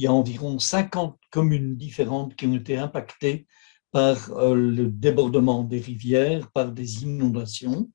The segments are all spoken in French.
Il y a environ 50 communes différentes qui ont été impactées par le débordement des rivières, par des inondations.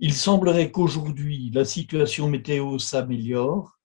Il semblerait qu'aujourd'hui, la situation météo s'améliore.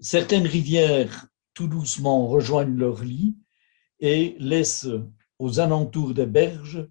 Certaines rivières, tout doucement, rejoignent leur lit et laissent aux alentours des berges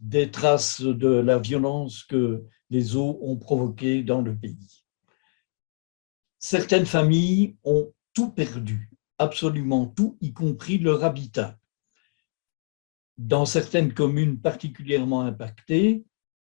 des traces de la violence que les eaux ont provoquée dans le pays. Certaines familles ont tout perdu, absolument tout, y compris leur habitat. Dans certaines communes particulièrement impactées,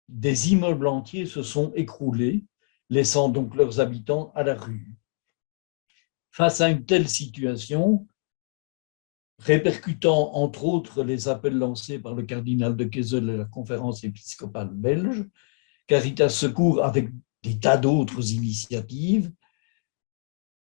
des immeubles entiers se sont écroulés, laissant donc leurs habitants à la rue. Face à une telle situation, répercutant entre autres les appels lancés par le cardinal de Kessel et la conférence épiscopale belge, Caritas Secours, avec des tas d'autres initiatives,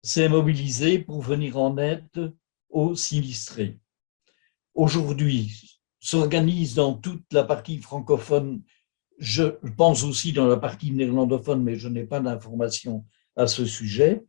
s'est mobilisé pour venir en aide aux sinistrés. Aujourd'hui, s'organise dans toute la partie francophone, je pense aussi dans la partie néerlandophone, mais je n'ai pas d'informations à ce sujet,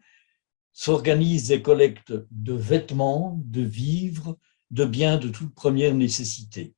s'organisent des collectes de vêtements, de vivres, de biens de toute première nécessité.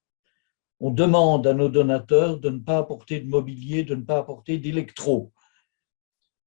On demande à nos donateurs de ne pas apporter de mobilier, de ne pas apporter d'électro.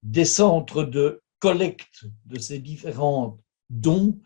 Des centres de collecte de ces différents dons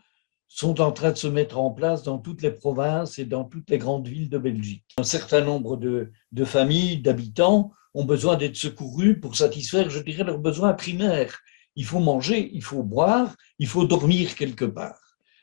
sont en train de se mettre en place dans toutes les provinces et dans toutes les grandes villes de Belgique. Un certain nombre de familles, d'habitants ont besoin d'être secourus pour satisfaire, je dirais, leurs besoins primaires. Il faut manger, il faut boire, il faut dormir quelque part.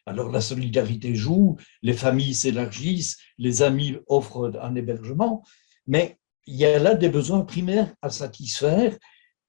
Alors la solidarité joue, les familles s'élargissent, les amis offrent un hébergement, mais il y a là des besoins primaires à satisfaire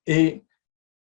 et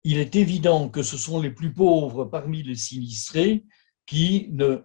il est évident que ce sont les plus pauvres parmi les sinistrés qui ne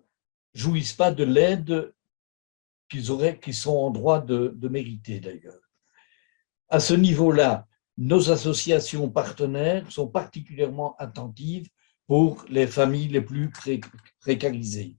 jouissent pas de l'aide qu'ils sont en droit de mériter d'ailleurs. À ce niveau-là, nos associations partenaires sont particulièrement attentives pour les familles les plus précarisées.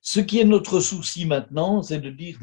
Ce qui est notre souci maintenant, c'est de dire,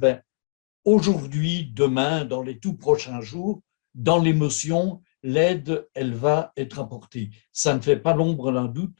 aujourd'hui, demain, dans les tout prochains jours, dans l'émotion, l'aide, elle va être apportée. Ça ne fait pas l'ombre d'un doute.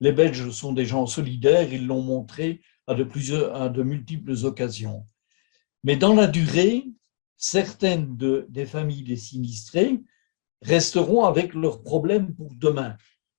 Les Belges sont des gens solidaires, ils l'ont montré à de multiples occasions. Mais dans la durée, certaines des familles des sinistrés resteront avec leurs problèmes pour demain.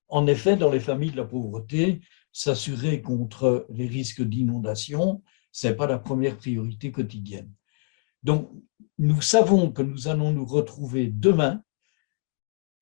En effet, dans les familles de la pauvreté, s'assurer contre les risques d'inondation, ce n'est pas la première priorité quotidienne. Donc, nous savons que nous allons nous retrouver demain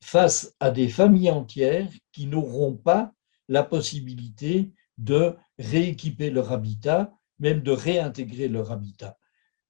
face à des familles entières qui n'auront pas la possibilité de rééquiper leur habitat, même de réintégrer leur habitat.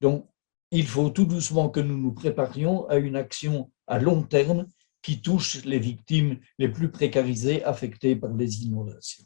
Donc, il faut tout doucement que nous nous préparions à une action à long terme qui touche les victimes les plus précarisées affectées par les inondations.